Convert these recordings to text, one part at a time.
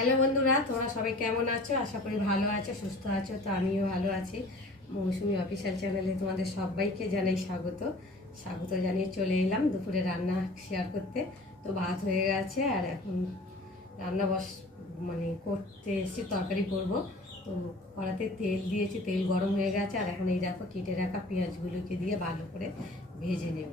Hello বন্ধুরা, তোমরা সবাই কেমন আছো? আশা করি ভালো আছো, সুস্থ আছো। তো আমিও ভালো আছি। মৌসুমি অফিসিয়াল চ্যানেলে তোমাদের সবাইকে জানাই স্বাগত। জানিয়ে চলে এলাম দুপুরে রান্না শেয়ার করতে। তো ভাত হয়ে গেছে আর এখন রান্না করতে এসেছি, তরকারি করব। তো কড়াতে তেল দিয়েছি, তেল গরম হয়ে গেছে আর এখন এই দেখো কেটে রাখা পেঁয়াজগুলোকে দিয়ে ভালো করে ভেজে নেব।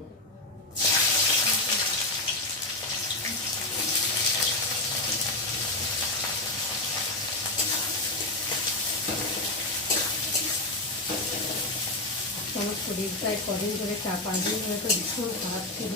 আমার শরীরটা কদিন ধরে 4-5 দিন ধরে তো ভীষণ খারাপ ছিল।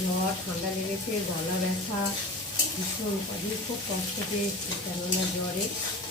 জ্বর, ঠান্ডা লেগেছে, গলা ব্যথা, ভীষণ কদিন খুব কষ্ট পেয়েছি কেননা জ্বরে।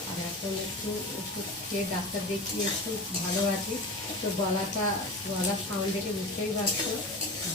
আর এখন একটু ওষুধ খেয়ে ডাক্তার দেখিয়ে একটু ভালো আছি। তো গলার সাউন্ড দেখে বুঝতেই পারছো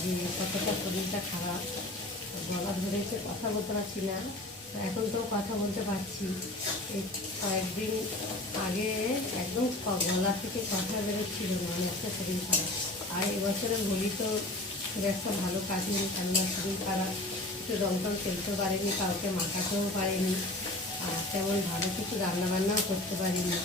যে কতটা শরীরটা খারাপ। গলা ধরেছে, কথা বলতে পারছি না। এখন তো কথা বলতে পারছি। এই কয়েকদিন আগে একদম গলা থেকে কথা বেরোচ্ছিল না, অনেকটা শরীর খারাপ। আর এবছরে হোলি তো খুব একটা ভালো কাটেনি, কেননা শরীর খারাপ, একটু রং টং খেলতেও পারিনি, কাউকে মাখাতেও পারিনি, আর তেমন ভালো কিছু রান্নাবান্নাও করতে পারিনি।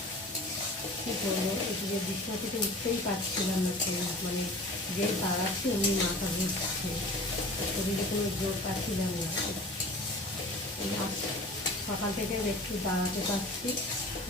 কী করবো, এদিকে বিছনা থেকে উঠতেই পারছিলাম না। যেই দাঁড়াচ্ছি অমনি মাথা ঘুরছে, শরীরে কোনো জোর পাচ্ছিলাম না। সকাল থেকে একটু দাঁড়াতে পারছি,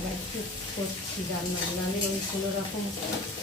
বা একটু করছি রান্না, নাহলে ওই কোনো রকম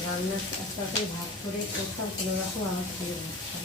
রান্না একসাথে ভাত করে করতাম, কোনো রকম আমার খেয়ে ভাবতাম।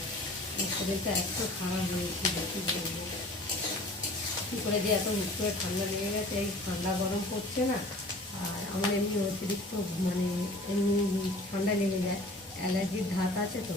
শরীরটা এত খারাপ হয়েছিল, কী বলবো। কী করে যে এত হুট করে ঠান্ডা লেগে গেছে, এই ঠান্ডা গরম পড়ছে না। আর আমার এমনি অতিরিক্ত এমনি ঠান্ডা লেগে যায়, অ্যালার্জির ধাত আছে তো।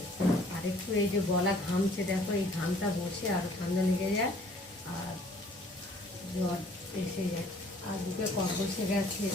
আর একটু এই যে গলা ঘামছে, দেখো এই ঘামটা বসে আরও ঠান্ডা লেগে যায় আর জ্বর এসে যায়। আর বুকে কফ বসে গেছে,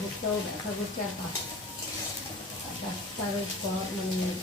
বুকটাও ব্যথা করছে। আর ডাক্তার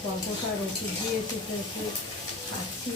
কফটার ওষুধ দিয়েছে, তো একটু খাচ্ছি,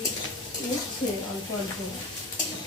উঠছে অল্প অল্প।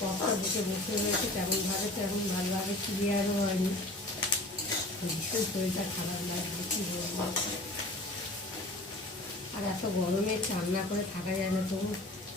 কফটা বুকে বসে রয়েছে, তেমনভাবে তো এখন ভালোভাবে ক্লিয়ারও হয়নি। ভীষণ শরীরটা খারাপ লাগছে, কী বলবো। আর এত গরমে চান না করে থাকা যায় না, তবু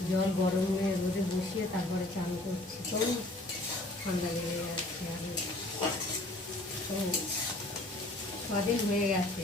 জল গরমে রোদে বসিয়ে তারপরে চান করছি, তবু ঠান্ডা লেগে যাচ্ছে। আর তো 6 দিন হয়ে গেছে।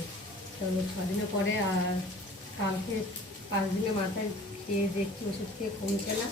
তো 6 দিনের পরে আর কালকে 5 দিনের মাথায় খেয়ে দেখছি, ওষুধ খেয়ে কমছে না।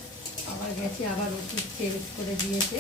আবার গেছি, আবার ওষুধ চেঞ্জ করে দিয়েছে,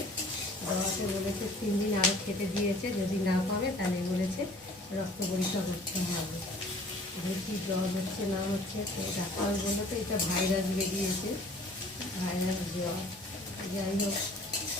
দেওয়াতে বলেছে 3 দিন আরও খেতে দিয়েছে, যদি না কমে তাহলে বলেছে রক্ত পরীক্ষা করতে হবে। দেখি জ্বর হচ্ছে না হচ্ছে। তো ডাক্তার বললো তো এটা ভাইরাস বেরিয়েছে, ভাইরাস জ্বর। যাই হোক,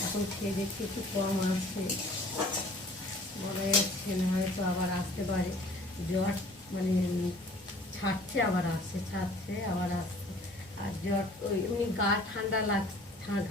এখন খেয়ে দেখছি একটু কম আসছে, বলা যাচ্ছে না, হয়তো আবার আসতে পারে। জ্বর ছাড়ছে আবার আসছে, ছাড়ছে আবার আসছে। আর জ্বর ওই এমনি গা ঠান্ডা লাগছে,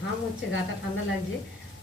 ঘাম হচ্ছে, গাটা ঠান্ডা লাগছে,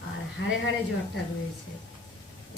আর হাড়ে হাড়ে জ্বরটা রয়েছে।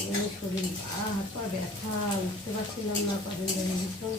এমনি শরীর হাত পা ব্যথা, উঠতে পারছিলাম না কদিন ধরে, ভীষণ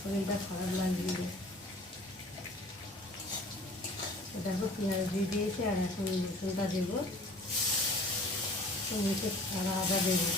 শরীরটা খারাপ লাগছিল। দেখো পেঁয়াজ দিয়ে দিয়েছে, আর এখন রসুনটা দেবো, তো মুখে আদা আদা দেবো।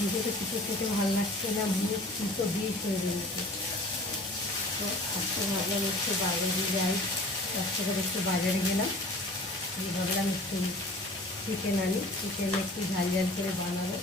মুখে তো কিছু খেতে ভালো লাগছে না, মুখ কিছু বিষ হয়ে রয়েছে। তো আজকে ভাবলাম একটু বাইরে দিয়ে যাই, কষ্ট করে একটু বাজারে গেলাম, ভাবলাম একটু চিকেন আনি, চিকেন একটু ঝাল ঝাল করে বানাবো,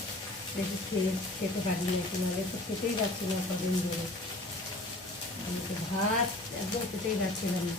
দেখি খেতে পারি নাকি। নাহলে তো খেতেই পারছি না কদিন ধরে, আমি তো ভাত একদম খেতেই পারছিলাম না।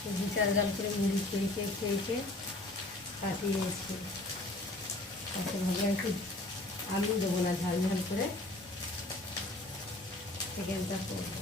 তো 2-4 গাল করে মুড়ি খেয়ে কাটিয়েছি। তাতে ভাবলাম একটু আলু দেবো না, ঝাল ঝাল করে চিকেনটা করবো।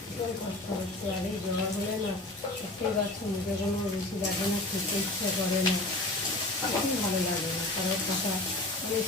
ভীষণ কষ্ট হচ্ছে। আর এই জ্বর হলে না, দেখতেই পাচ্ছ মুখে কোনো রুচি লাগে না, খেতে ইচ্ছা করে না, কিছুই ভালো লাগে না। কারোর কথা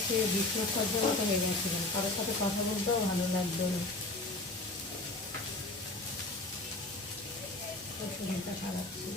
সে বিশ্বসজ্জার মতো হয়ে গেছিলাম, কারোর সাথে কথা বলতেও ভালো লাগতো না, শরীরটা খারাপ ছিল।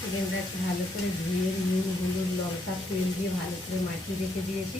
চিকেনটা একটু ভালো করে ধুয়ে নুন হলুদ লঙ্কা তেল দিয়ে ভালো করে মাখিয়ে রেখে দিয়েছি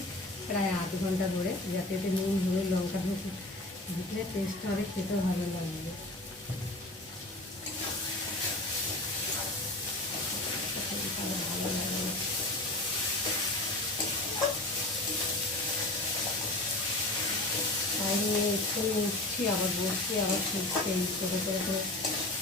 প্রায় 8 ঘন্টা ধরে, যাতে এতে নুন হলুদ লঙ্কা ঢুকলে টেস্ট হবে, খেতেও ভালো লাগবে। ভালো লাগে তাই একটু করছি, আবার বসছি, আবার ছুটছি, এই করে করে করে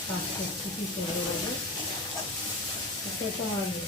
কাজ করছি। কী করবো বলো? খেতে তো হবে,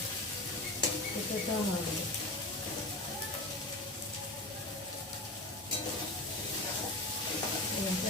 খেতে তো হবে।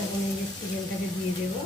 এখন এই যে চিকেনটাকে দিয়ে দেবো।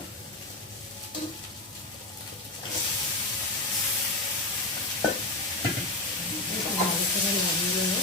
ভালো করে নাড়িয়ে দেবো।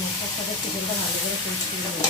মশলার সাথে চিকেনটা ভালো করে কষিয়ে নেবো।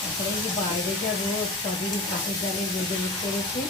তারপরে এই যে বাইরে যা রোদ, কদিন কাঠের জালে রোদে বুক করেছি,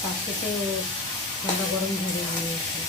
তার থেকে ঠান্ডা গরম ধরে নিয়েছি।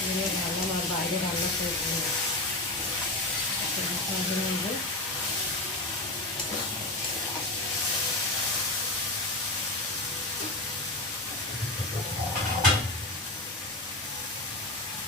এগুলো ভাবলাম আর বাইরে রান্না করবো না।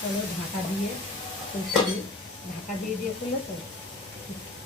চলো ঢাকা দিয়ে কষি, ঢাকা দিয়ে দিয়ে করলে তো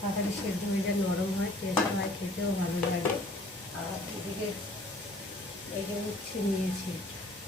তাড়াতাড়ি সেদ্ধ হয়ে যায়, নরম হয়, টেস্ট হয়, খেতেও ভালো লাগে। আর এদিকে এই যে উচ্ছে নিয়েছি,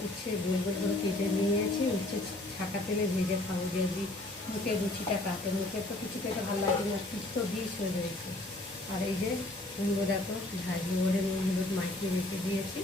উচ্ছে গোল গোল করে কেটে নিয়েছি। উচ্ছে ছাকা তেলে ভেজে খাবো, যদি মুখে রুচিটা কাটে। মুখে তো কিছু খেতে ভালো লাগে না, কিছু তো বিষ হয়ে রয়েছে। আর এই যে কুমড়ো দেখো, ভাজি করে নুন হলুদ মাখিয়ে রেখে দিয়েছি।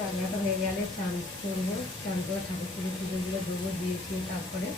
রান্নাটা হয়ে গেলে চান করবো, চান করে ঠাকুর পুজোগুলো দেবো, দিয়েছি। তারপরে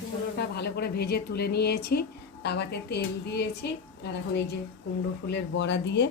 কুমড়োটা ভালো করে ভেজে তুলে নিয়েছি, তাওয়াতে তেল দিয়েছি। আর এখন এই যে কুমড়ো ফুলের বড়া দিয়ে,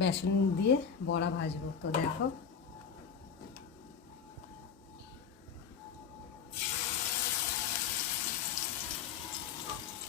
বেসন দিয়ে বড়া ভাজবো। তো দেখো,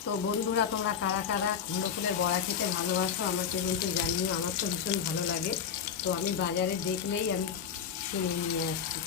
তো বন্ধুরা তোমরা কারা কারা কুমড়ো ফুলের বড়া খেতে ভালোবাসো আমাকে কিন্তু জানিও। আমার তো ভীষণ ভালো লাগে। তো আমি বাজারে দেখলেই আমি কিনে নিয়ে আসি।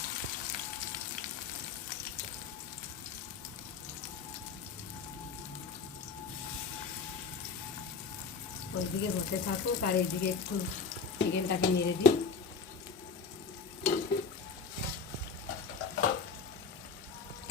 ওইদিকে হতে থাকুক, আর এইদিকে একটু চিকেনটাকে নেড়ে দিই।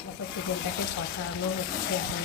যত চিকেনটাকে কষানো হচ্ছে, এখন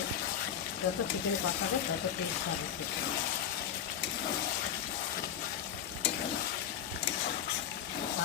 যত চিকেন কষাবে তত টেস্ট হবে খেতে।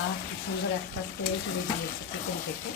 আর কি সুন্দর একটা তেল তুলে দিয়েছে চিকেন থেকে।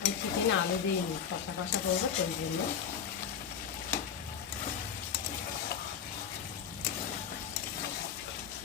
আমি চিকেনে আলু দিইনি, কষা কষা করবো, সেই জন্য।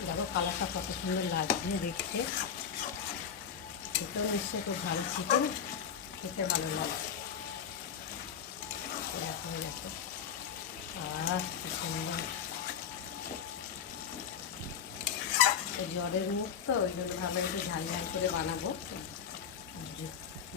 দেখো কালারটা কত সুন্দর লাগছে দেখতে, খেতেও নিশ্চয়ই খুব ভালো। চিকেন খেতে ভালো লাগছে। দেখো দেখো, আর কি সুন্দর। জ্বরের মুখ তো, ওই জন্য ভাবলাম একটু ঝাল ঝাল করে বানাবো,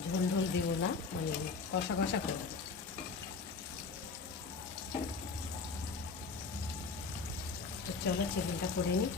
ঝোল ঝোল দেবো না, মানে কষা কষা করবো। তো চলো চিকেনটা করে নিই,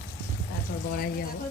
তারপর বড়াই যাবো।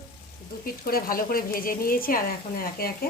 2 পিঠ করে ভালো করে ভেজে নিয়েছি, আর এখন একে একে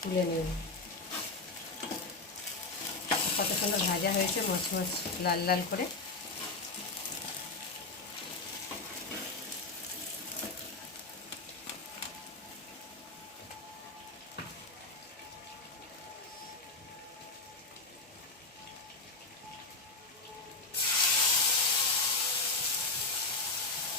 তুলে নেব। কত সুন্দর ভাজা হয়েছে, মচমচ লাল লাল করে।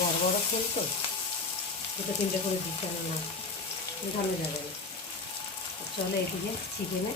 বড় বড় ফুল তো, 2-3টে করে দিতে হবে না, উঠানো যাবে না। চলো এদিকে চিকেনে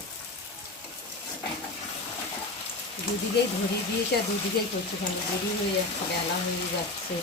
দুদিকেই ধরিয়ে দিয়েছে, আর দুদিকেই করছি, কারণ দেরি হয়ে যাচ্ছে, বেলা হয়ে যাচ্ছে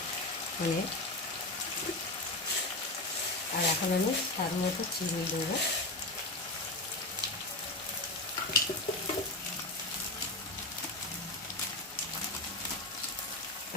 মানে। আর এখন আমি স্বাদ মতো চিনি দেবো,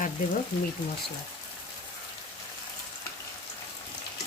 আর দেবো মিট মশলা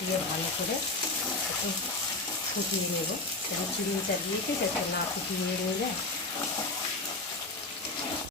দিয়ে ভালো করে একটু ফুটিয়ে নেবো। এবং চিনিটা দিয়েছি যাতে না ফুটিয়ে নিয়ে যায়।